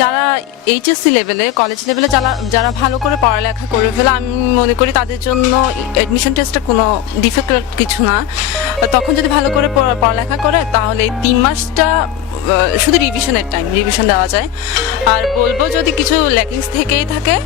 যারা এইচএসসি লেভেলে কলেজ লেভেলে যারা ভালো করে পড়ালেখা করে ফেলে আমি মনে করি তাদের জন্য অ্যাডমিশন টেস্টটা কোনো ডিফিকাল্ট কিছু না। তখন যদি ভালো করে পড়ালেখা করে তাহলে এই 3 মাসটা শুধু রিভিশন দেওয়া যায়। আর বলবো যদি কিছু ল্যাকিংস থেকেই থাকে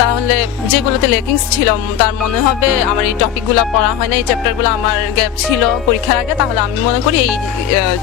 তাহলে যেগুলোতে ল্যাকিংস ছিল তার মনে হবে আমার এই টপিকগুলো পড়া হয় না, এই চ্যাপ্টারগুলো আমার গ্যাপ ছিল পরীক্ষার আগে, তাহলে আমি মনে করি এই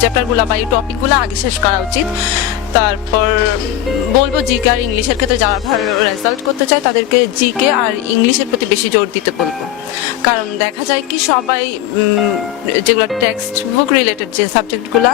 চ্যাপ্টারগুলো বা এই টপিকগুলো আগে শেষ করা উচিত। তারপর বলবো জিকে আর ইংলিশের ক্ষেত্রে যারা ভালো রেজাল্ট করতে চায় তাদেরকে জিকে আর ইংলিশের প্রতি বেশি জোর দিতে বলবো। কারণ দেখা যায় কি সবাই যেগুলো টেক্সট বুক রিলেটেড যে সাবজেক্টগুলো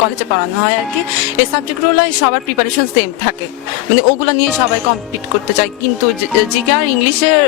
কলেজে পড়ানো হয় আর কি, এই সাবজেক্টগুলোই সবার প্রিপারেশন সেম থাকে, মানে ওগুলো নিয়ে সবাই কমপ্লিট করতে চায়। কিন্তু জিকে আর ইংলিশের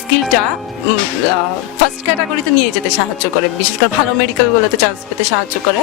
স্কিলটা ফার্স্ট ক্যাটাগরিতে নিয়ে যেতে সাহায্য করে, বিশেষ করে ভালো মেডিকেলগুলোতে চান্স পেতে সাহায্য করে।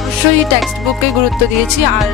অবশ্যই টেক্সট বুকে গুরুত্ব দিয়েছি। আর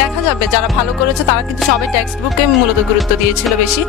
দেখা যাবে যারা ভালো করেছে তারা কিন্তু সবাই টেক্সট বুকে মূলত গুরুত্ব দিয়েছিল বেশি।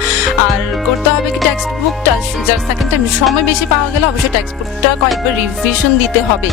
আর করতে হবে কি টেক্সট বুকটা যার সেকেন্ড টাইম সময় বেশি পাওয়া গেলে অবশ্যই টেক্সট বুকটা কয়েকবার রিভিশন দিতে হবে।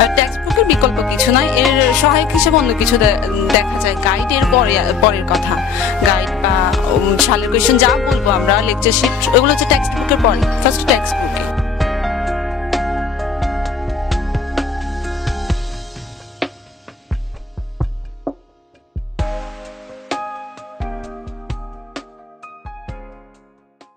আর টেক্সট বুকের বিকল্প কিছু নয়, এর সহায়ক হিসেবে অন্য কিছু দেখা যায়। গাইড এর পরের কথা, গাইড বা সালের কোয়েশ্চেন যা বলবো আমরা লেকচার শিট, ওগুলো হচ্ছে টেক্সট বুকের পরে, ফার্স্ট টেক্সট বুকে।